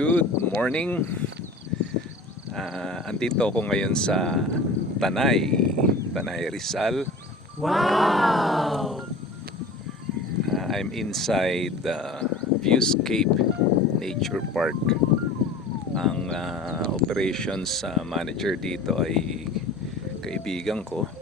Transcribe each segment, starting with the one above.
Good morning. Andito ako ngayon sa Tanay, Rizal. Wow! I'm inside the VIEWSCAPE Nature Park. Ang operations manager dito ay kaibigan ko.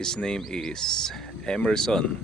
His name is Emerson.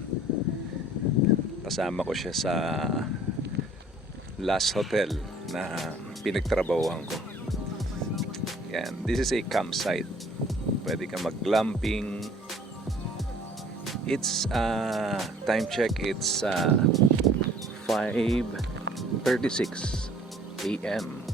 Kasama ko siya sa last hotel na pinagtrabahuhan ko. Yan, this is a campsite. Pwede ka mag-glamping. It's time check, it's 5:36 AM.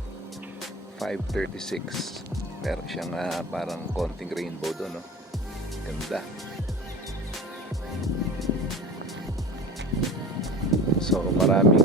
5:36. Meron siyang parang konting rainbow doon, no? Ganda. So maraming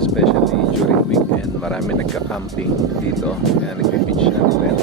especially during weekend, maraming nagka-camping dito, kaya nagbe-beach na rin.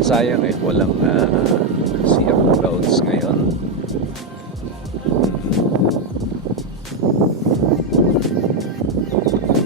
Sayang walang sea of clouds ngayon.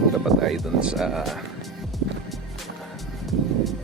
Punta pa tayo dun sa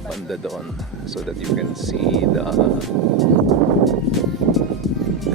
banda doon so that you can see the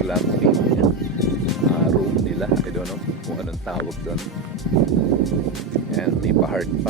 glamping room nila. I don't know kung anong tawag doon. And may pa-heart pa.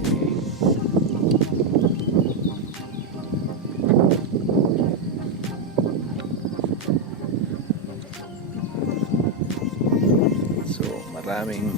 Okay. So maraming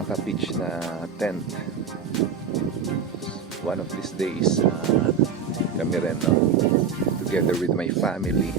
naka-pitch na tent. One of these days kami rin, together with my family,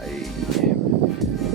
ay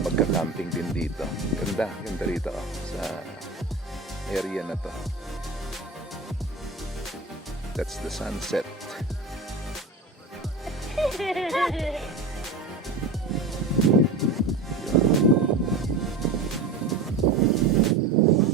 magka-camping din dito. Ganda rito sa area na to. That's the sunset.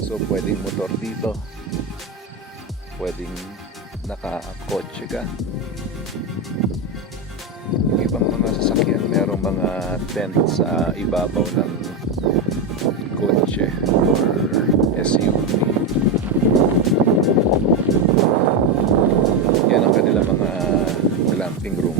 So pwedeng motor dito, pwedeng naka-kotse ka. Yung ibang mga sasakyan, merong mga tent sa ibabaw ng kotse or SUV. Yan ang kanilang mga glamping room.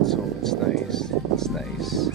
So it's nice, it's nice.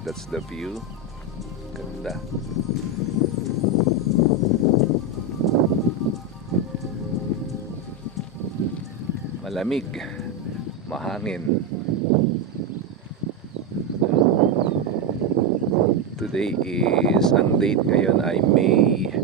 That's the view. Ganda. Malamig, mahangin. Today is, ang date ngayon ay May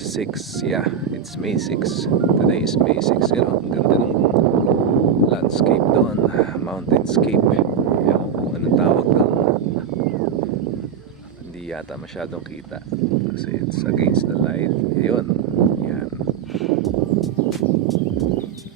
6. Yeah, it's May 6. Today is May 6. You know, ang ganda ng landscape doon, mountainscape. Yung ano tawag doon, hindi yata masyadong kita kasi it's against the light. Yun, yan.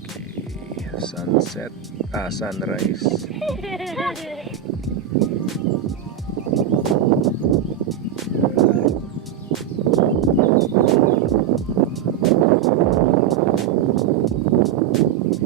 Okay, sunset, sunrise.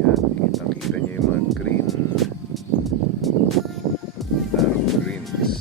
Yan, kita niyo yung mga green, dark greens.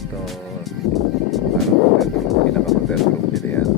Ito, parang hotel room, pinaka-hotel room nila yan.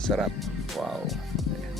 Sarap. Wow.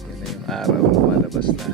Yan na yung araw, lumalabas na.